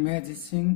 मैं अजीत सिंह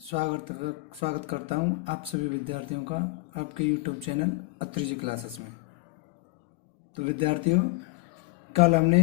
स्वागत करता हूं आप सभी विद्यार्थियों का आपके YouTube चैनल अत्री जी क्लासेस में। तो विद्यार्थियों, कल हमने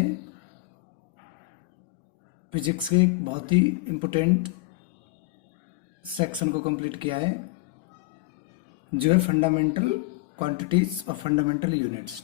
फिजिक्स के एक बहुत ही इम्पोर्टेंट सेक्शन को कंप्लीट किया है, जो है फंडामेंटल क्वांटिटीज और फंडामेंटल यूनिट्स।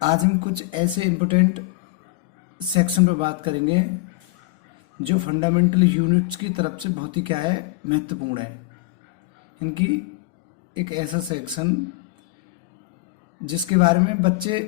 आज हम कुछ ऐसे इम्पोर्टेंट सेक्शन पर बात करेंगे जो फंडामेंटल यूनिट्स की तरफ से बहुत ही क्या है, महत्वपूर्ण है। इनकी एक ऐसा सेक्शन जिसके बारे में बच्चे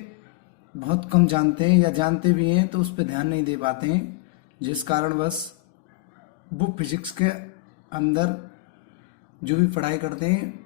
बहुत कम जानते हैं, या जानते भी हैं तो उस पर ध्यान नहीं दे पाते हैं, जिस कारण बस वो फिजिक्स के अंदर जो भी पढ़ाई करते हैं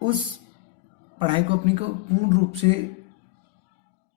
उस पढ़ाई को अपनी को पूर्ण रूप से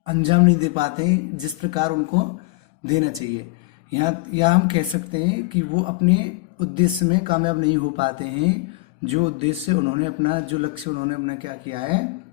अंजाम नहीं दे पाते हैं जिस प्रकार उनको देना चाहिए। यहाँ हम कह सकते हैं कि वो अपने उद्देश्य में कामयाब नहीं हो पाते हैं, जो उद्देश्य उन्होंने अपना, जो लक्ष्य उन्होंने अपना क्या किया है,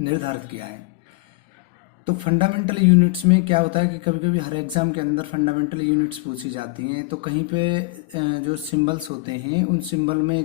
निर्धारित किया है। तो फंडामेंटल यूनिट्स में क्या होता है कि कभी कभी हर एग्जाम के अंदर फंडामेंटल यूनिट्स पूछी जाती हैं, तो कहीं पे जो सिंबल्स होते हैं उन सिंबल में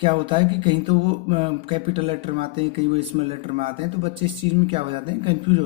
क्या होता है कि कहीं तो वो कैपिटल लेटर में आते हैं, कहीं वो स्मॉल लेटर में आते हैं, तो बच्चे इस चीज़ में क्या हो जाते हैं, कंफ्यूज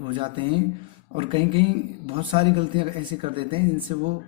हो जाते हैं, और कहीं कहीं बहुत सारी गलतियां ऐसी कर देते हैं जिनसे वो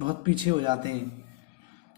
बहुत पीछे हो जाते हैं।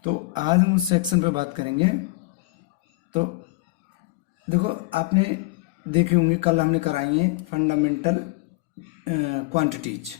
तो आज हम उस सेक्शन पे बात करेंगे। तो देखो, आपने देखे होंगे, कल हमने कराई है फंडामेंटल क्वांटिटीज,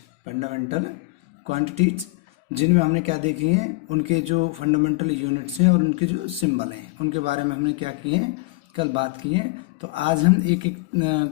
जिनमें हमने क्या देखी है, उनके जो फंडामेंटल यूनिट्स हैं और उनके जो सिंबल हैं उनके बारे में हमने क्या किए हैं, कल बात की है। तो आज हम एक एक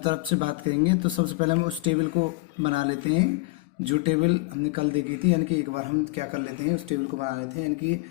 तरफ से बात करेंगे। तो सबसे पहले हम उस टेबल को बना लेते हैं जो टेबल हमने कल देखी थी, यानी कि एक बार हम क्या कर लेते हैं, उस टेबल को बना लेते हैं, यानी कि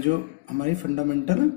जो हमारी फंडामेंटल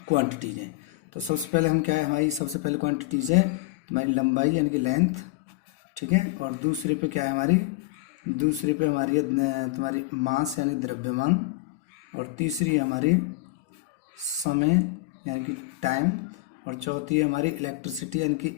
क्वांटिटीज हैं। तो सबसे पहले हम क्या है, हमारी सबसे पहले क्वांटिटीज है हमारी लंबाई यानी कि लेंथ, ठीक है। और दूसरे पे क्या है हमारी, दूसरे पे हमारी है तुम्हारी मास यानी द्रव्यमान, और तीसरी है हमारी समय यानी कि टाइम, और चौथी है हमारी इलेक्ट्रिसिटी यानी कि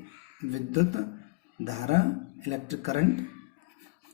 विद्युत धारा, इलेक्ट्रिक करंट,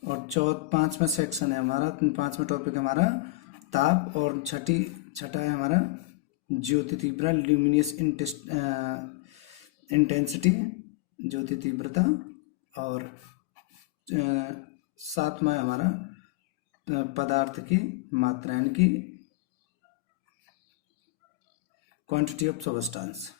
और पांचवा सेक्शन है हमारा, पांचवा टॉपिक है हमारा ताप, और छठा है हमारा ज्योति तीव्रता, ल्यूमिनियस इंटेंसिटी, ज्योति तीव्रता, और सातवां है हमारा पदार्थ की मात्रा यानी कि क्वांटिटी ऑफ सब्सटेंस।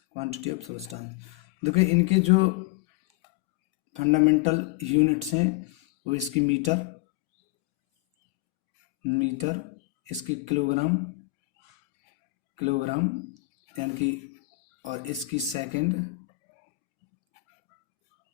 देखिए, इनके जो फंडामेंटल यूनिट्स हैं वो इसकी मीटर, इसकी किलोग्राम यानी कि, और इसकी सेकंड,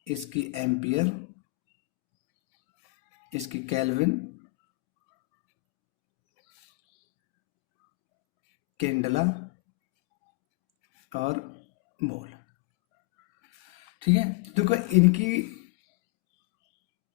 इसकी एम्पियर, इसकी केल्विन, केंडला और मोल, ठीक है। देखो, इनकी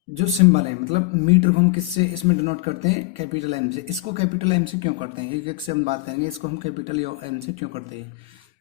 जो सिंबल है, मतलब मीटर को हम किससे इसमें डिनोट करते हैं, कैपिटल एम से। इसको कैपिटल एम से क्यों करते हैं, एक एक से हम बात करेंगे, इसको हम कैपिटल एम से क्यों करते हैं।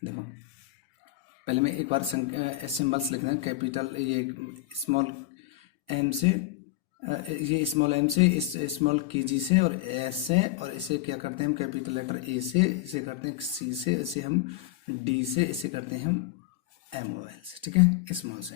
देखो, पहले मैं एक बार सिंबल्स लिख रहे हैं। कैपिटल ये स्मॉल एम से, ये स्मॉल एम से, इस स्मॉल के जी से और एस से, और इसे क्या करते हैं हम कैपिटल लेटर ए से, इसे करते हैं सी से, इसे हम डी से, इसे करते हैं हम एम ओ एल से, ठीक है, स्मॉल से।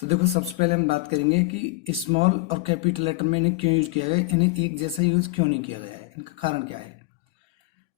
तो देखो, सबसे पहले हम बात करेंगे कि स्मॉल और कैपिटल लेटर में इन्हें क्यों यूज किया गया, इन्हें एक जैसा यूज क्यों नहीं किया गया है, इनका कारण क्या है।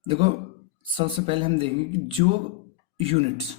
देखो, सबसे पहले हम देखेंगे कि जो यूनिट्स,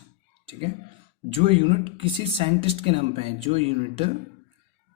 ठीक है, जो यूनिट किसी साइंटिस्ट के नाम पे है, जो यूनिट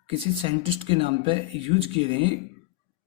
किसी साइंटिस्ट के नाम पे यूज किए गए,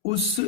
उस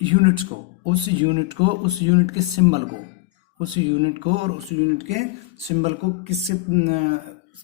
यूनिट के सिंबल को, उस यूनिट के सिंबल को किससे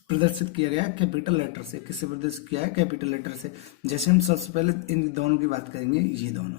प्रदर्शित किया गया, कैपिटल लेटर से। किससे प्रदर्शित किया है, कैपिटल लेटर से। जैसे हम सबसे पहले इन दोनों की बात करेंगे, ये दोनों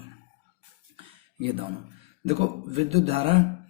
देखो, विद्युत धारा,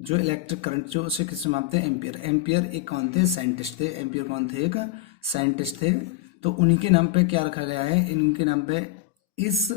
जो इलेक्ट्रिक करंट, जो उसे किससे मापते हैं, एम्पियर एक कौन थे, साइंटिस्ट थे। एम्पियर कौन थे, एक साइंटिस्ट थे। तो उन्हीं के नाम पे क्या रखा गया है, इनके नाम पे इस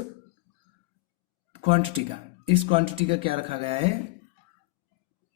क्वांटिटी का क्या रखा गया है,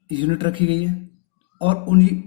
यूनिट रखी गई है। और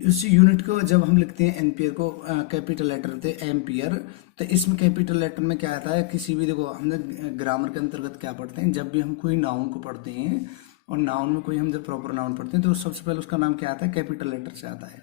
उसी यूनिट को जब हम लिखते हैं एम्पियर को कैपिटल लेटर होते हैं एम्पियर, तो इसमें कैपिटल लेटर में क्या आता है, किसी भी, देखो हमने ग्रामर के अंतर्गत क्या पढ़ते हैं, जब भी हम कोई नाउन को पढ़ते हैं और नाउन में कोई हम जब प्रॉपर नाउन पढ़ते हैं तो सबसे पहले उसका नाम क्या आता है, कैपिटल लेटर से आता है।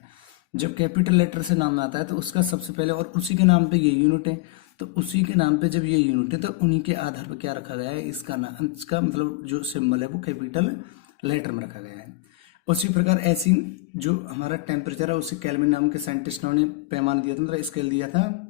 जब कैपिटल लेटर से नाम आता है तो उसका सबसे पहले, और उसी के नाम पे ये यूनिट है, तो उसी के नाम पे जब ये यूनिट है तो उन्हीं के आधार पर क्या रखा गया है, इसका नाम, इसका मतलब जो सिंबल है वो कैपिटल लेटर में रखा गया है। उसी प्रकार ऐसी जो हमारा टेम्परेचर है उसे केल्विन नाम के साइंटिस्टों ने पैमाना दिया था, मतलब स्केल दिया था,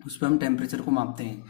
उस पर हम टेम्परेचर को मापते हैं,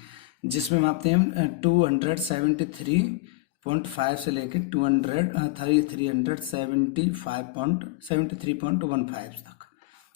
जिसमें मापते हैं हम 273.5 से लेकर 375.73.15 तक।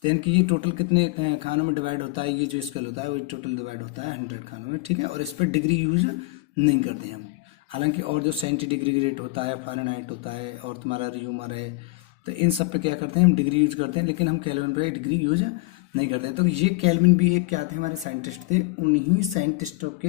तो यानी कि ये टोटल कितने खानों में डिवाइड होता है, ये जो स्केल होता है वो टोटल डिवाइड होता है 100 खानों में, ठीक है। और इस पर डिग्री यूज नहीं करते हम, हालांकि और जो सेंटीग्रेड होता है, फ़ारेनहाइट होता है, और तुम्हारा र्यूमर है, तो इन सब पे क्या करते हैं हम डिग्री यूज करते हैं, लेकिन हम केल्विन पे डिग्री यूज नहीं करते। तो ये केल्विन भी एक क्या थे, हमारे साइंटिस्ट थे, उन्हीं साइंटिस्टों के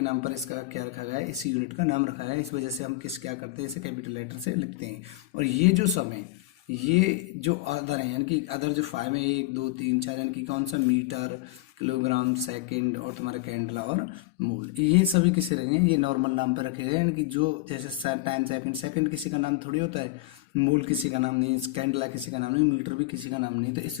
नाम पर इसका क्या रखा गया है, इस यूनिट का नाम रखा गया है। इस वजह से हम क्या करते हैं, इसे कैपिटल लेटर से लिखते हैं। और ये जो सम है, ये जो अदर है, यानी कि अदर जो 5 में 1 2 3 4, यानी कि कौन सा, मीटर, किलोग्राम, सेकंड और तुम्हारा कैंडला और मोल, ये सभी किसे रहेंगे, ये नॉर्मल नाम पे रखे गए। यानी कि जो जैसे टाइम सेकंड किसी का नाम थोड़ी होता है, मोल किसी का नाम नहीं, कैंडला किसी का नाम नहीं, मीटर भी किसी का नाम नहीं, तो इस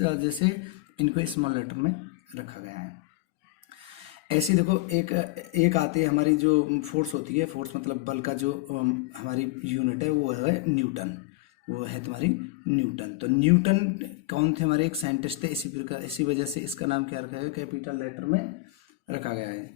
वजह से इनको स्मॉल लेटर में रखा गया है। ऐसी देखो एक आती है हमारी जो फोर्स होती है, फोर्स मतलब बल का जो हमारी यूनिट है वो है न्यूटन, वो है तुम्हारी न्यूटन। तो न्यूटन कौन थे, हमारे एक साइंटिस्ट थे, इसी प्रकार इसी वजह से इसका नाम क्या रखा गया, कैपिटल लेटर में रखा गया है।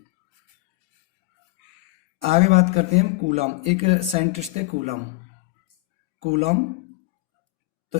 आगे बात करते हैं हम कूलम, एक साइंटिस्ट थे कूलम। तो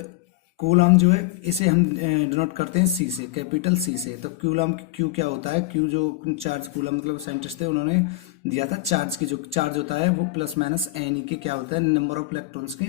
कूलम जो है इसे हम डिनोट करते हैं सी से, कैपिटल सी से। तो कूलम, क्यू क्या होता है, क्यू जो चार्ज, कूलम मतलब साइंटिस्ट थे, उन्होंने दिया था चार्ज की, जो चार्ज होता है वो प्लस माइनस एन के क्या होता है, नंबर ऑफ इलेक्ट्रॉन्स के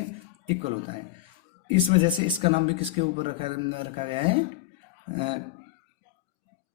इक्वल होता है। इस वजह से इसका नाम भी किसके ऊपर रखा गया है,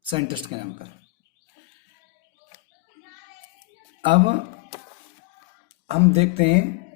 साइंटिस्ट के नाम पर। अब हम देखते हैं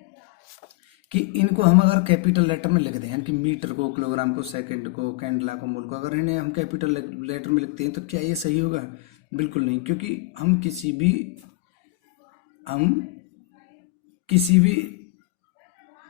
कि इनको हम अगर कैपिटल लेटर में लिख दें, यानी कि मीटर को, किलोग्राम को, सेकंड को, कैंडला को, मोल को, अगर इन्हें हम कैपिटल लेटर में लिखते हैं तो क्या ये सही होगा, बिल्कुल नहीं। क्योंकि हम किसी भी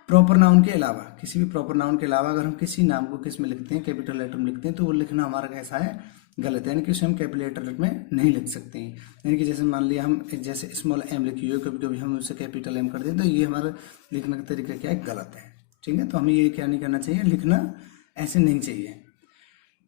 प्रॉपर नाउन के अलावा अगर हम किसी नाम को किस में लिखते हैं, कैपिटल लेटर में लिखते हैं, तो वो लिखना हमारा कैसा है, गलत है। यानी कि उसे हम कैपिटल लेटर में नहीं लिख सकते हैं। यानी कि जैसे मान लिया हम जैसे स्मॉल एम लिखी हुई है, कभी कभी हम उसे कैपिटल एम कर दें, तो ये हमारा लिखने का तरीका क्या है, गलत है, ठीक है। तो हमें ये क्या नहीं करना चाहिए, लिखना ऐसे नहीं चाहिए।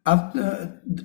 अब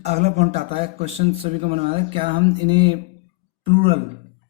अगला पॉइंट आता है, क्वेश्चन सभी को मन में आ रहा है, क्या हम इन्हें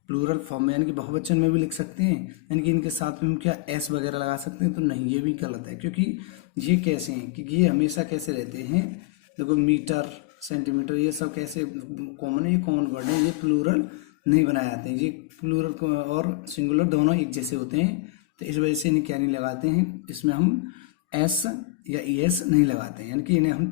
प्लूरल फॉर्म में, यानी कि बहुवचन में भी लिख सकते हैं, यानी कि इनके साथ में हम क्या एस वगैरह लगा सकते हैं, तो नहीं, ये भी गलत है। क्योंकि ये कैसे हैं, क्योंकि ये हमेशा कैसे रहते हैं, देखो मीटर, सेंटीमीटर, ये सब कैसे कॉमन है, ये कॉमन वर्ड है, ये प्लूरल नहीं बनाए जाते हैं। ये प्लूरल और सिंगुलर दोनों एक जैसे होते हैं, तो इस वजह से इन्हें क्या नहीं लगाते हैं, इसमें हम एस या ई एस नहीं लगाते हैं, यानी कि इन्हें हम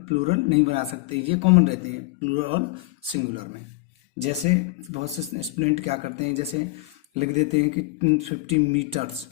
प्लूरल नहीं बना सकते, ये कॉमन रहते हैं प्लूरल और सिंगुलर में। जैसे बहुत से स्टूडेंट क्या करते हैं, जैसे लिख देते हैं कि 50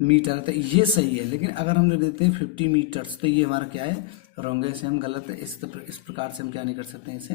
मीटर, तो ये सही है, लेकिन अगर हम लिख देते हैं 50 मीटर्स, तो ये हमारा क्या है, रॉन्ग है, इसे हम गलत है। इस प्रकार से हम क्या नहीं कर सकते हैं, इसे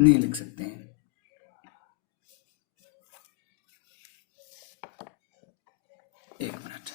नहीं लिख सकते हैं। एक मिनट,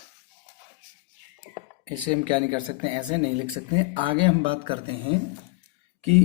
इसे हम क्या नहीं कर सकते हैं, ऐसे नहीं लिख सकते हैं। आगे हम बात करते हैं कि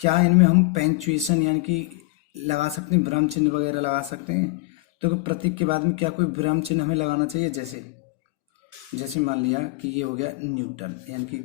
क्या इनमें हम पंक्चुएशन यानी कि लगा सकते हैं, विराम चिन्ह वगैरह लगा सकते हैं। तो प्रतीक के बाद में क्या कोई विराम चिन्ह हमें लगाना चाहिए, जैसे मान लिया कि ये हो गया न्यूटन, यानी कि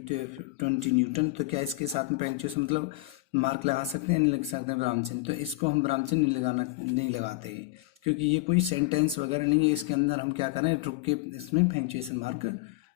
20 न्यूटन, तो क्या इसके साथ में पंक्चुएशन मतलब मार्क लगा सकते हैं, नहीं लग सकते हैं विराम चिन्ह। तो इसको हम विराम चिन्ह नहीं लगाते हैं, क्योंकि ये कोई सेंटेंस वगैरह नहीं है, इसके अंदर हम क्या करें, रुक के इसमें पंक्चुएशन मार्क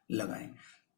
लगाएं।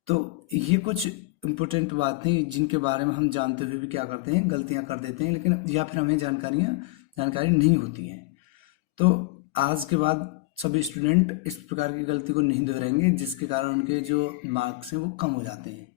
तो ये कुछ इम्पोर्टेंट बातें जिनके बारे में हम जानते हुए भी क्या करते हैं, गलतियां कर देते हैं, लेकिन या फिर हमें जानकारी नहीं होती है। तो आज के बाद सभी स्टूडेंट इस प्रकार की गलती को नहीं दोहराएंगे, जिसके कारण उनके जो मार्क्स हैं वो कम हो जाते हैं,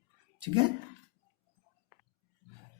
ठीक है।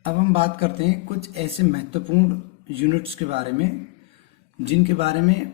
अब हम बात करते हैं कुछ ऐसे महत्वपूर्ण यूनिट्स के बारे में, जिनके बारे में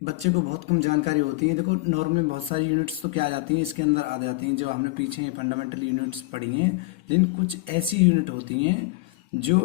बच्चे को बहुत कम जानकारी होती है। देखो नॉर्मली बहुत सारी यूनिट्स तो क्या आ जाती हैं, इसके अंदर आ जाती हैं जो हमने पीछे फंडामेंटल यूनिट्स पढ़ी हैं, लेकिन कुछ ऐसी यूनिट होती हैं जो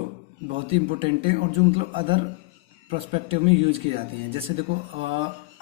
बहुत ही इंपॉर्टेंट है और जो मतलब अदर प्रोस्पेक्टिव में यूज की जाती हैं। जैसे देखो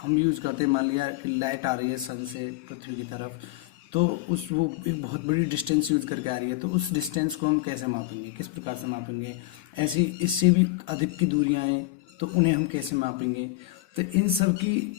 हम यूज करते हैं, मान लिया कि लाइट आ रही है सन से पृथ्वी की तरफ, तो वो एक बहुत बड़ी डिस्टेंस यूज करके आ रही है, तो उस डिस्टेंस को हम कैसे मापेंगे, किस प्रकार से मापेंगे। ऐसी इससे भी अधिक की दूरियां हैं तो उन्हें हम कैसे मापेंगे। तो इन सब की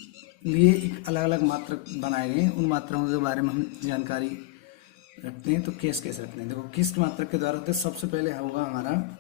लिए एक अलग अलग मात्रक बनाए गए हैं, उन मात्राओं के बारे में हम जानकारी रखते हैं। तो कैसे रखते हैं, देखो किस मात्रक के द्वारा, तो सबसे पहले होगा हमारा,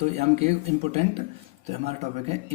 तो एम के इम्पोर्टेंट, तो हमारा टॉपिक है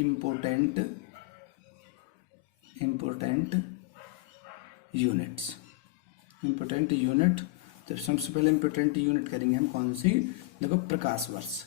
इम्पोर्टेंट यूनिट्स, इम्पोर्टेंट यूनिट। तो सबसे पहले इम्पोर्टेंट यूनिट करेंगे हम कौन सी, देखो प्रकाश वर्ष।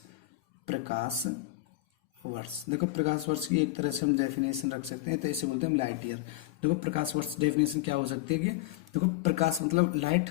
देखो प्रकाश वर्ष की एक तरह से हम डेफिनेशन रख सकते हैं, तो इसे बोलते हैं लाइट ईयर। देखो प्रकाश वर्ष डेफिनेशन क्या हो सकती है कि देखो प्रकाश मतलब लाइट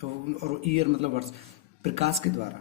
और ईयर मतलब वर्ष। प्रकाश के द्वारा,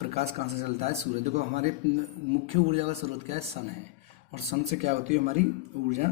प्रकाश कहाँ से चलता है, सूर्य। देखो हमारे मुख्य ऊर्जा का स्रोत क्या है, सन है, और सन से क्या होती है, हमारी ऊर्जा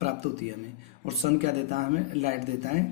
प्राप्त होती है हमें। और सन क्या देता है, हमें लाइट देता है।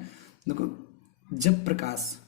देखो जब प्रकाश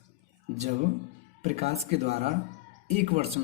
के द्वारा एक वर्ष का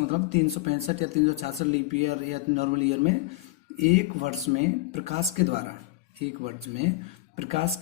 मतलब 365 या 366 लीप ईयर या नॉर्मल ईयर में, एक वर्ष में प्रकाश के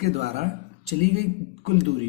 द्वारा चली गई कुल दूरी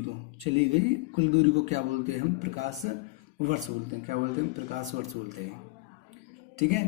को क्या बोलते हैं हम, प्रकाश वर्ष बोलते हैं। क्या बोलते हैं, प्रकाश वर्ष बोलते हैं। ठीक है,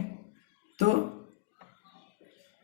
तो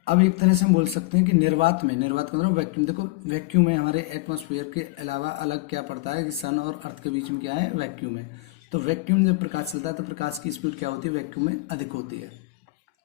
अब एक तरह से हम बोल सकते हैं कि निर्वात का मतलब वैक्यूम। देखो वैक्यूम में हमारे एटमॉस्फेयर के अलावा अलग क्या पड़ता है कि सन और अर्थ के बीच में क्या है, वैक्यूम है। तो वैक्यूम जब प्रकाश चलता है तो प्रकाश की स्पीड क्या होती है, वैक्यूम में अधिक होती है।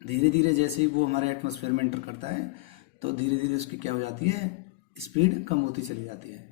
धीरे धीरे जैसे ही वो हमारे एटमॉस्फेयर में एंटर करता है तो धीरे धीरे उसकी क्या हो जाती है, स्पीड कम होती चली जाती है।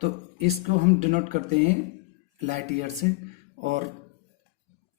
तो इसको हम डिनोट करते हैं लाइट ईयर से। और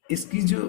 इसकी जो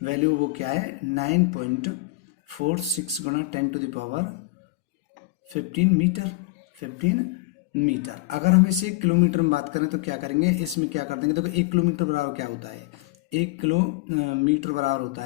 वैल्यू वो क्या है, 9.46 गुना 10⁻15 मीटर। अगर हम इसे किलोमीटर में बात करें तो क्या करेंगे, इसमें क्या कर देंगे, देखो 1 किलोमीटर बराबर क्या होता है, 1 किलोमीटर बराबर होता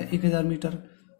है 1000 मीटर।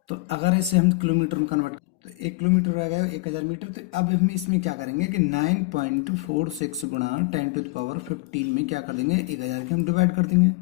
तो अगर इसे हम किलोमीटर में कन्वर्ट, तो 1 किलोमीटर रह गया 1000 मीटर। तो अब हम इसमें क्या करेंगे कि 9.46 गुणा 10⁻15 में क्या कर देंगे, 1000 के हम डिवाइड कर देंगे।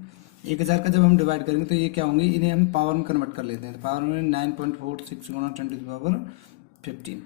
1000 का जब हम डिवाइड करेंगे तो ये क्या होंगे, इन्हें हम पावर में कन्वर्ट कर लेते हैं। तो पावर में 9.46 गुणा 10⁻15,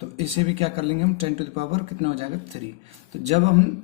तो इसे भी क्या कर लेंगे हम 10 कितना हो जाएगा 3। तो जब हम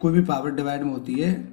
कोई भी पावर डिवाइड में होती है,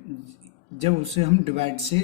जब उसे हम डिवाइड से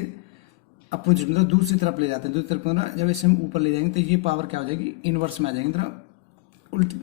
अपोजिट मतलब दूसरी तरफ ले जाते हैं, दूसरी तरफ ना जब इसे हम ऊपर ले जाएंगे तो ये पावर क्या हो जाएगी, इनवर्स में आ जाएंगे, तो उल्टी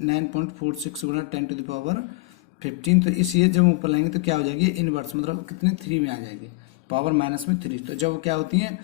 9.46 गुणा 10⁻15। तो इसलिए जब ऊपर लाएंगे तो क्या हो जाएगी, इनवर्स मतलब कितने 3 में आ जाएगी, पावर माइनस में 3। तो जब क्या होती है,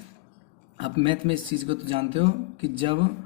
आप मैथ में इस चीज़ को तो जानते हो कि जब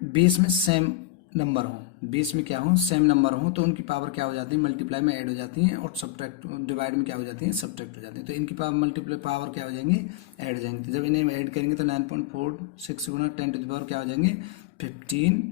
बेस में सेम नंबर हो, बेस में क्या हो, सेम नंबर हो, तो उनकी पावर क्या हो जाती है, मल्टीप्लाई में ऐड हो जाती है, और सब्ट्रैक्ट डिवाइड में क्या हो जाती है, सब्ट्रैक्ट हो जाती है। तो इनकी पावर मल्टीप्लाई पावर क्या हो जाएंगी, ऐड हो जाएंगे। तो जब इन्हें ऐड करेंगे तो 9.46 गुणा 10⁻15 क्या हो जाएंगे 15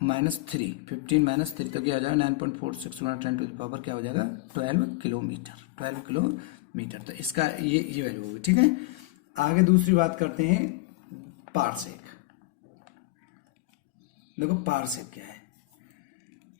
- 3। तो क्या हो जाएगा 9.46 गुणा 10⁻15 क्या हो जाएगा 12 किलोमीटर। तो इसका ये वैल्यू होगी। ठीक है, आगे दूसरी बात करते हैं, पारसेक। देखो पारसेक क्या है,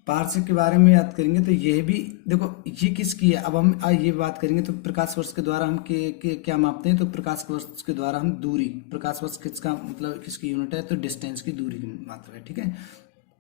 पारसेक के बारे में याद करेंगे तो यह भी देखो ये किसकी है। अब हम ये बात करेंगे तो प्रकाश वर्ष के द्वारा हम क्या मापते हैं, तो प्रकाश वर्ष के द्वारा हम दूरी, प्रकाश वर्ष किसका मतलब किसकी यूनिट है, तो डिस्टेंस की दूरी की मात्रा है। ठीक है,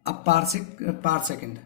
अब पार सेकंड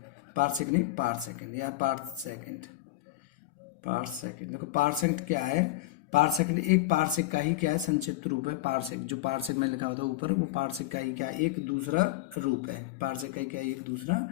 देखो पारसेक क्या है, पारसेक एक पारसेक का ही क्या है, संक्षिप्त रूप है। पारसेक जो पारसेक में लिखा होता है ऊपर, वो पारसेक का ही क्या है, एक दूसरा रूप है। पारसेक का ही क्या है, एक दूसरा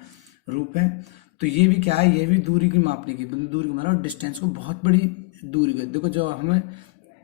रूप है। तो ये भी क्या है, ये भी दूरी की मापने की, दूरी को माना डिस्टेंस को, बहुत बड़ी दूरी को। देखो जो हमें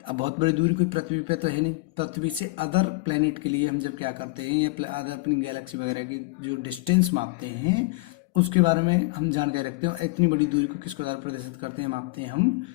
अब बहुत बड़ी दूरी कोई पृथ्वी पे तो है नहीं, पृथ्वी से अदर प्लेनेट के लिए हम जब क्या करते हैं, या अदर अपनी गैलेक्सी वगैरह की जो डिस्टेंस मापते हैं उसके बारे में हम जानकारी रखते हैं। इतनी बड़ी दूरी को किसके द्वारा प्रदर्शित करते हैं, मापते हैं हम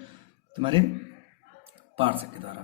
तुम्हारे पारसेक के द्वारा।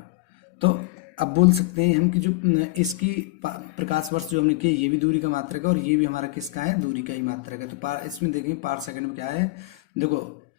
तो अब बोल सकते हैं हम कि जो इसकी प्रकाश वर्ष जो हमने किया, ये भी दूरी का मात्रक है, और ये भी हमारा किसका है, दूरी का ही मात्रक है। तो इसमें देखेंगे पार सेकंड में क्या है, देखो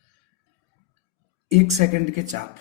1 सेकंड के चाप,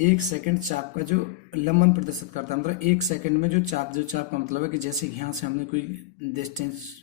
1 सेकंड चाप का जो लंबन प्रदर्शित करता है, मतलब 1 सेकंड में जो चाप का मतलब है कि जैसे यहाँ से हमने कोई डिस्टेंस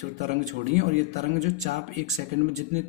जो तरंग छोड़ी है और ये तरंग जो चाप 1 सेकंड में जितने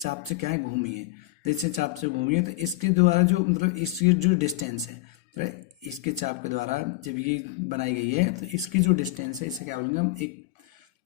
चाप से क्या है घूमी है, जैसे चाप से घूमी है, तो इसके द्वारा जो मतलब इसकी जो डिस्टेंस है, तो इसके चाप के द्वारा जब ये बनाई गई है तो इसकी जो डिस्टेंस है इसे क्या बोलेंगे हम,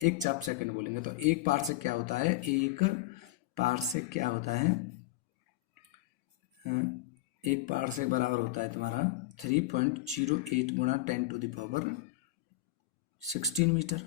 एक चाप सेकंड बोलेंगे। तो एक पार्सेक क्या होता है, एक पार्सेक क्या होता है, एक पार्सेक बराबर होता है तुम्हारा 3.08 गुणा 10⁻16 मीटर,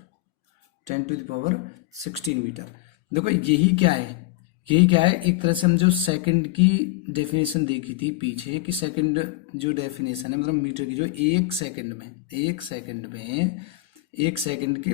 10⁻16 मीटर। देखो यही क्या है, एक तरह से हम जो सेकंड की डेफिनेशन देखी थी पीछे कि सेकंड जो डेफिनेशन है मतलब मीटर की, जो एक सेकंड के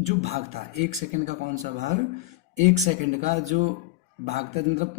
जो भाग था, एक सेकंड का कौन सा भाग, एक सेकंड का जो भाग था मतलब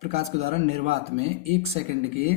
प्रकाश के द्वारा निर्वात में एक सेकंड के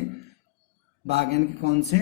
भाग यानी कि कौन से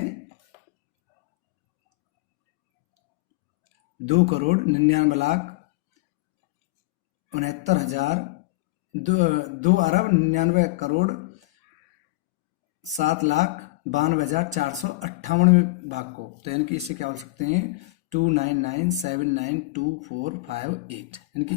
2,99,792,7,92,458 भाग को, तो यानी कि इसे क्या बोल सकते हैं 299,792,458, यानी कि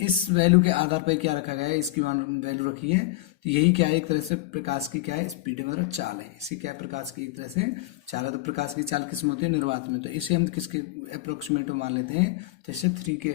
इस वैल्यू के आधार पर क्या रखा गया है, इसकी वैल्यू रखी है। तो यही क्या है, एक तरह से प्रकाश की क्या है स्पीड है, मतलब चाल है, इसी क्या है प्रकाश की एक तरह से चाल है। तो प्रकाश की चाल किस में होती है, निर्वात में, तो इसे हम किसके अप्रोक्सीमेट में मान लेते हैं, तो इसे 3 के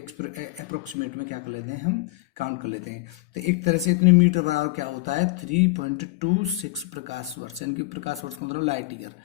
अप्रोक्सीमेट में क्या कर लेते हैं, हम काउंट कर लेते हैं। तो एक तरह से इतने मीटर बराबर क्या होता है 3.26 प्रकाश वर्ष, यानी कि प्रकाश वर्ष मतलब लाइट ईयर,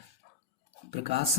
प्रकाश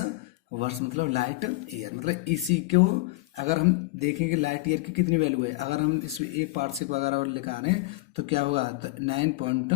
वर्ष मतलब लाइट ईयर, मतलब इसी को अगर हम देखेंगे लाइट ईयर की कितनी वैल्यू है, अगर हम इसमें एक पार्सेक वगैरह लिखा रहे हैं तो क्या होगा, तो 9 पॉइंट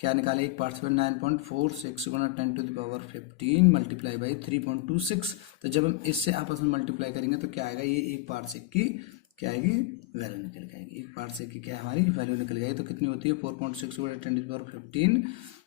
क्या निकाले, एक पार्सेक 9.46 गुणा 10⁻15 मल्टीप्लाई बाई 3.26। तो जब हम इससे आपस में मल्टीप्लाई करेंगे तो क्या आएगा, ये एक पार्सेक की क्या आएगी वैल्यू निकल जाएगी, एक पार्सेक की क्या हमारी वैल्यू निकल जाएगी। तो कितनी होती है 4.6 गुणा 10⁻15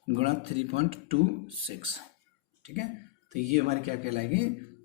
गुणा 3.26, ठीक है। तो ये हमारी क्या कहलाएगी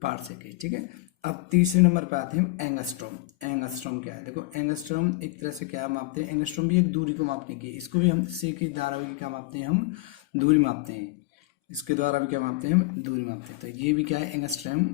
पार्सेक है, ठीक है। अब तीसरे नंबर पे आते हैं एंगस्ट्रॉम। एंगस्ट्रॉम क्या है, देखो एंगस्ट्रॉम एक तरह से क्या मापते हैं, एंगस्ट्रॉम भी एक दूरी को मापने की, इसको भी हम सी की धारावी की क्या मापते हैं, हम दूरी मापते हैं, इसके द्वारा भी क्या मापते हैं, हम दूरी मापते हैं। तो ये भी क्या है एंगस्ट्रॉम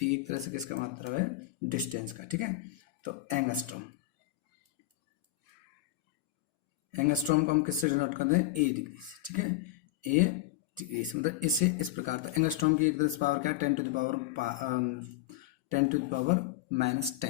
भी एक तरह से किसका मात्रा है, डिस्टेंस का, ठीक है। तो एंगस्ट्रॉम को हम किससे डिनोट करते हैं, ए डिग्री से, ठीक है, ए डिग्री से, मतलब इसे इस प्रकार। तो एंगस्ट्रॉम की एक तरह से पावर क्या है 10 to the power -10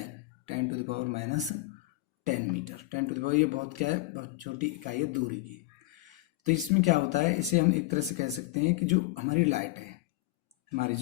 metre, 10 to the power, ये बहुत क्या है, बहुत छोटी इकाई है दूरी की। तो इसमें क्या होता है, इसे हम एक तरह से कह सकते हैं कि जो हमारी लाइट है, और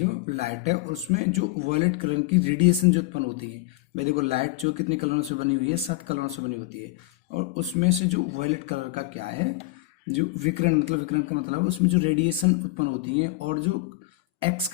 उसमें जो वॉयलेट कलर की रेडिएशन जो उत्पन्न होती है, भाई देखो लाइट जो कितने कलरों से बनी हुई है, 7 कलरों से बनी होती है, और उसमें से जो वॉयलेट कलर का क्या है, जो विकिरण का मतलब उसमें जो रेडिएशन उत्पन्न होती है, और जो एक्स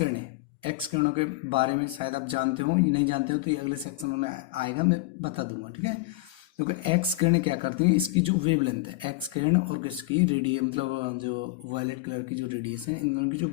किरणों के बारे में शायद आप जानते हो, ये नहीं जानते हो तो ये अगले सेक्शन में आएगा, मैं बता दूंगा, ठीक है। क्योंकि एक्स किरण क्या करती हैं, इसकी जो वेवलेंथ है, एक्स किरण और इसकी मतलब जो वायलेट कलर की जो रेडिएशन है, इन दोनों की जो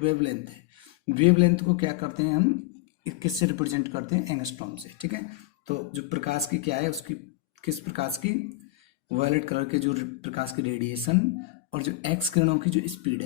वेवलेंथ को क्या करते हैं हम, किससे रिप्रेजेंट करते हैं, एंगस्ट्रॉम से, ठीक है। तो जो प्रकाश की क्या है, उसकी किस प्रकाश की, वायलेट कलर के जो प्रकाश की रेडिएशन, और जो एक्स किरणों की जो स्पीड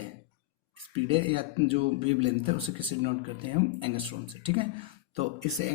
है या जो वेवलेंथ है, उसे किससे डिनोट करते हैं हम, एंगस्ट्रॉम से, ठीक है। तो इससे एक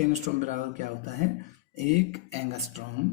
एंगस्ट्रॉम बराबर क्या होता है, एक एंगस्ट्रॉम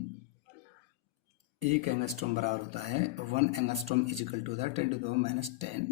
बराबर होता है 1 angstrom is equal to 10 to the power -10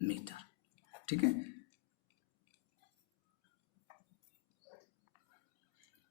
metre, ठीक है।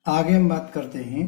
आगे हम बात करते हैं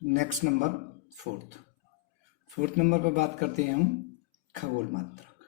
नेक्स्ट नंबर फोर्थ नंबर पर बात करते हैं हम खगोल मात्रक,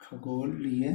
खगोलीय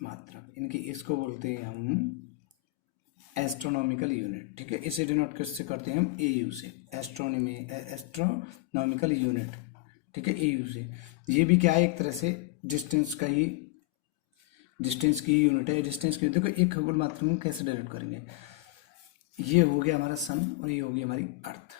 मात्रक, इनकी इसको बोलते हैं हम एस्ट्रोनॉमिकल यूनिट, ठीक है। इसे डिनोट किससे करते हैं हम, एयू से, एस्ट्रोनॉमिकल यूनिट, ठीक है, एयू से। ये भी क्या है, एक तरह से डिस्टेंस की यूनिट है, डिस्टेंस की। देखो एक खगोल मात्रक में कैसे डिनोट करेंगे, ये हो गया हमारा सन और ये हो गई हमारी अर्थ,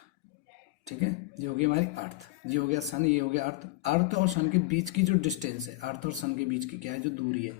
ठीक है, ये हो गई हमारी अर्थ, ये हो गया सन, ये हो गया अर्थ। अर्थ और सन के बीच की जो डिस्टेंस है, अर्थ और सन के बीच की क्या है, जो दूरी है,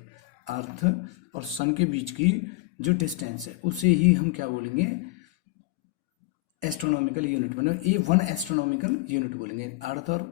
अर्थ और सन के बीच की जो डिस्टेंस है, उसे ही हम क्या बोलेंगे, एस्ट्रोनॉमिकल यूनिट, मतलब ये 1 एस्ट्रोनॉमिकल यूनिट बोलेंगे। अर्थ और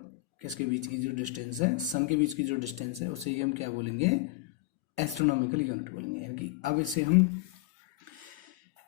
किसके बीच की जो डिस्टेंस है, सन के बीच की जो डिस्टेंस है उसे ही हम क्या बोलेंगे, एस्ट्रोनॉमिकल यूनिट बोलेंगे। यानी कि अब इसे हम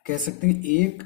कह सकते हैं एक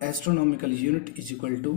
astronomical unit is equal to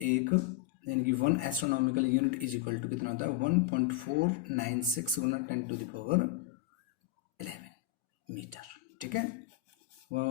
एक, यानी कि 1 astronomical unit is equal to कितना होता है 1.496 गुना 10 टू द पावर 11 मीटर। ठीक है, वो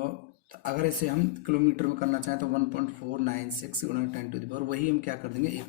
तो अगर इसे हम किलोमीटर में करना चाहें तो 1.496 गुना 10 टू द पावर, वही हम क्या कर देंगे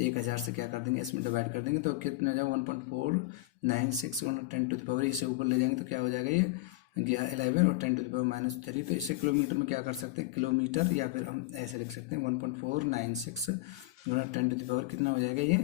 1000 से क्या कर देंगे इसमें डिवाइड कर देंगे, तो कितना हो जाएगा 1.496 गुना 10 टू द पावर, इसे ऊपर ले जाएंगे तो क्या हो जाएगा ये 11 और 10 टू द पावर -3। तो इसे किलोमीटर में क्या कर सकते हैं किलोमीटर, या फिर हम ऐसे लिख सकते हैं 1.496 गुना 10 टू द पावर कितना हो जाएगा ये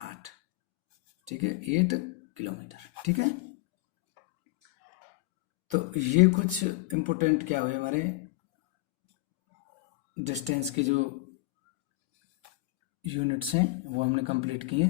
8। ठीक है, 8 किलोमीटर। ठीक है, तो ये कुछ इम्पोर्टेंट क्या हुए हमारे डिस्टेंस के जो यूनिट्स हैं वो हमने कंप्लीट किए।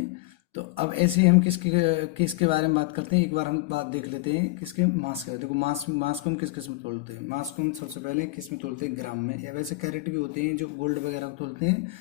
तो अब ऐसे ही हम किसके बारे में बात करते हैं, एक बार हम बात देख लेते हैं किसके, मास के। देखो मास को हम किस में तोलते हैं, मास को हम सबसे पहले किस में तोलते हैं, ग्राम में, या वैसे कैरेट भी होते हैं जो गोल्ड वगैरह को तोलते हैं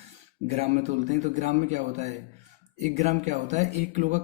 ग्राम में तोलते हैं। तो ग्राम में क्या होता है, 1 ग्राम क्या होता है, 1 किलो का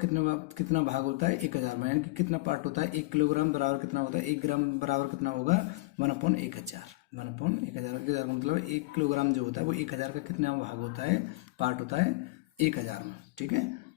कितना भाग होता है 1000 में, यानी कि कितना पार्ट होता है 1 किलोग्राम बराबर कितना होता है 1 ग्राम बराबर कितना होगा 1/1000। 1/1000 मतलब 1 किलोग्राम जो होता है वो 1000 का कितना भाग होता है, पार्ट होता है 1000 में। ठीक है,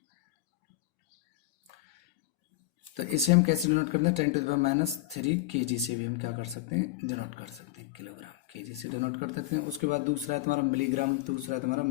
तो इसे हम कैसे डिनोट करते हैं 10 टू द पावर -3 kg से भी हम क्या कर सकते हैं डिनोट कर सकते हैं, किलोग्राम kg से डिनोट कर सकते हैं। उसके बाद दूसरा है तुम्हारा मिलीग्राम, दूसरा है तुम्हारा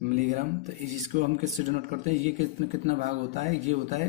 मिलीग्राम। तो इसको हम किससे डिनोट करते हैं, ये कितना भाग होता है, ये होता है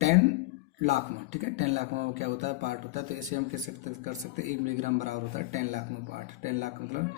10 लाख में। ठीक है, 10 लाख में क्या होता है पार्ट होता है, तो इसे हम कैसे कर सकते हैं 1 मिलीग्राम बराबर होता है 10 लाख में पार्ट। 10 लाख मतलब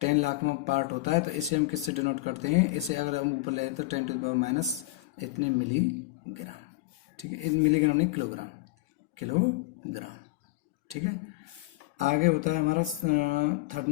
10 लाख में पार्ट होता है, तो इसे हम किससे डिनोट करते हैं, इसे अगर हम ऊपर ले तो 10 टू द पावर माइनस इतने मिलीग्राम। ठीक है, मिलीग्राम नहीं किलोग्राम। ठीक है, आगे होता है हमारा थर्ड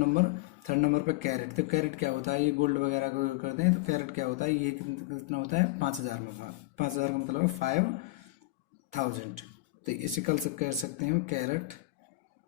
नंबर पे कैरेट। तो कैरेट क्या होता है, ये गोल्ड वगैरह को करते हैं, तो कैरेट क्या होता है, ये कितना होता है 5000 में भाग, 5000 का मतलब है 5000। तो इसे कल से कह सकते हैं कैरेट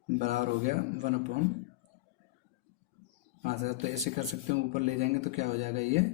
बराबर हो गया 1/5000। तो ऐसे कर सकते हैं, ऊपर ले जाएंगे तो क्या हो जाएगा, ये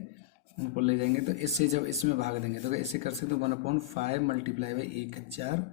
ऊपर ले जाएंगे तो इससे जब इसमें भाग देंगे तो ऐसे कर सकते हैं 1/5 मल्टीप्लाई बाई 1000।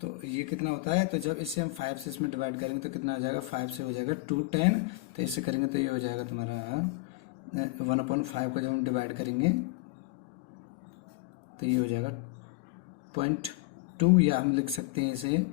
तो ये कितना होता है, तो जब इसे हम 5 से इसमें डिवाइड करेंगे तो कितना हो जाएगा 5 से हो जाएगा 210। तो इससे करेंगे तो ये हो जाएगा तुम्हारा 1/5 को जब हम डिवाइड करेंगे तो ये हो जाएगा 0.2, या हम लिख सकते हैं इसे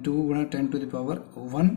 2 गुणा 10 टू द पावर 1।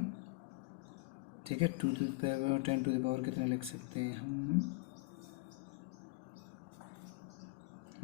ठीक है, 2 to the power 10 to the power कितने लिख सकते हैं हम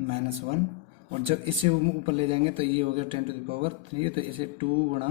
-1। और जब इसे ऊपर ले जाएंगे तो ये हो गया 10 टू द पावर 3। तो इसे 2 गुणा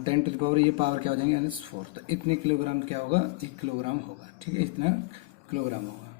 10 टू द पावर, ये पावर क्या हो जाएंगे -4। तो इतने किलोग्राम क्या होगा 1 किलोग्राम होगा। ठीक है, इतना किलोग्राम होगा।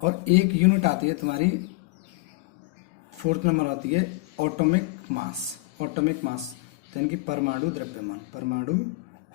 और एक यूनिट आती है तुम्हारी 4th नंबर आती है एटॉमिक मास। तो यानी कि परमाणु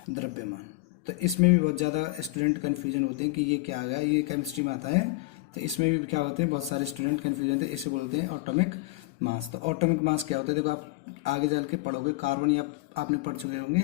द्रव्यमान। तो इसमें भी बहुत ज़्यादा स्टूडेंट कन्फ्यूजन होते हैं कि ये क्या आ गया, ये केमिस्ट्री में आता है, तो इसमें भी क्या होते हैं बहुत सारे स्टूडेंट कन्फ्यूजन होते हैं, इसे बोलते हैं एटॉमिक मास। तो एटॉमिक मास क्या होता है, देखो आप आगे चल के पढ़ोगे, कार्बन या आपने पढ़ चुके होंगे,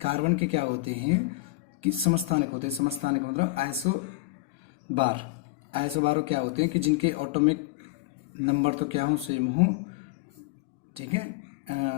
कार्बन के क्या होते हैं कि समस्थानिक होते हैं। समस्थानिक मतलब आइसोबार क्या होते हैं कि जिनके एटॉमिक नंबर तो क्या हो सेम हो। ठीक है,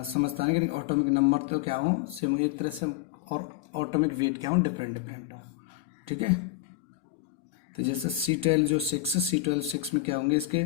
समस्थानिक एटॉमिक नंबर तो क्या हो सेम एक तरह से, और एटॉमिक वेट क्या हो डिफरेंट हो। ठीक है, तो जैसे C12 में क्या होंगे इसके,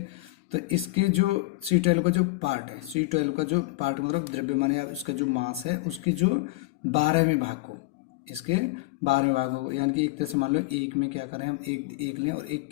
तो इसके जो C12 का जो पार्ट है, C12 का जो पार्ट मतलब द्रव्यमान या उसका जो मास है उसके जो 12वें भाग को, इसके 12वें भाग को, यानी कि एक तरह से मान लो एक में क्या करें हम एक लें और एक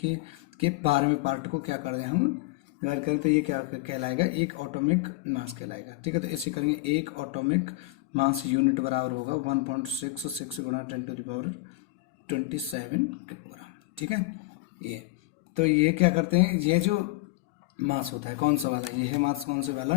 के 12वें पार्ट को क्या कर दें हम डिवाइड करें, तो ये क्या कहलाएगा एक एटॉमिक मास कहलाएगा। ठीक है, तो ऐसे करेंगे एक एटॉमिक मास यूनिट बराबर होगा 1.66 गुणा 10 टू द पावर 27 किलोग्राम। ठीक है, ये तो ये क्या करते हैं, ये जो मास होता है कौन सा वाला, ये है मास कौन से वाला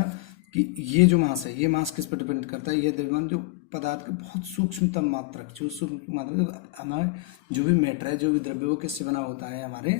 कि ये जो मास है, ये मास किस पर डिपेंड करता है, ये द्रव्यमान जो पदार्थ के बहुत सूक्ष्मतम मात्रक, जो सूक्ष्म मात्रक हमारे जो भी मैटर है, जो भी द्रव्य वो किससे बना होता है हमारे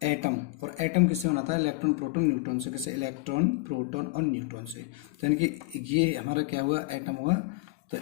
एटम, और एटम किससे बनाता है? इलेक्ट्रॉन प्रोटॉन न्यूट्रॉन से। कैसे? इलेक्ट्रॉन प्रोटॉन और न्यूट्रॉन से। तो यानी कि ये हमारा क्या हुआ? एटम हुआ। तो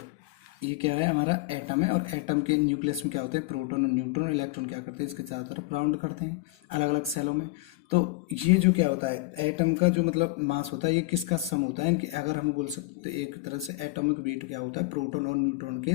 ये क्या है? हमारा एटम है, और एटम के न्यूक्लियस में क्या होते हैं? प्रोटॉन और न्यूट्रॉन। इलेक्ट्रॉन क्या करते हैं? इसके चारों तरफ राउंड करते हैं अलग अलग सेलों में। तो ये जो क्या होता है, एटम का जो मतलब मास होता है, ये किसका सम होता है? इनकी अगर हम बोल सकते एक तरह से एटॉमिक वेट क्या होता है? प्रोटॉन और न्यूट्रॉन के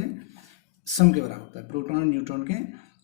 सम के बराबर होता है। प्रोटॉन और न्यूट्रॉन के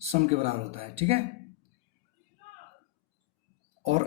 सम के बराबर होता है, ठीक है। और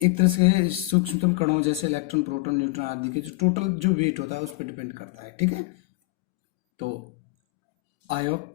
एक तरह से सूक्ष्मतम कणों जैसे इलेक्ट्रॉन प्रोटॉन न्यूट्रॉन आदि के जो टोटल जो वेट होता है उस पर डिपेंड करता है, ठीक है। तो आई होप,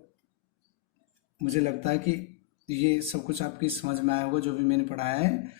मुझे लगता है कि ये सब कुछ आपकी समझ में आया होगा जो भी मैंने पढ़ाया है।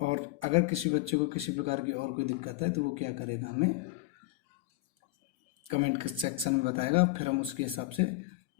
और अगर किसी बच्चे को किसी प्रकार की और कोई दिक्कत है तो वो क्या करेगा, हमें कमेंट सेक्शन में बताएगा, फिर हम उसके हिसाब से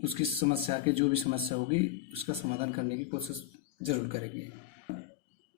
उसकी समस्या के जो भी समस्या होगी उसका समाधान करने की कोशिश जरूर करेंगे।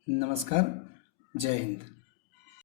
नमस्कार, जय हिंद।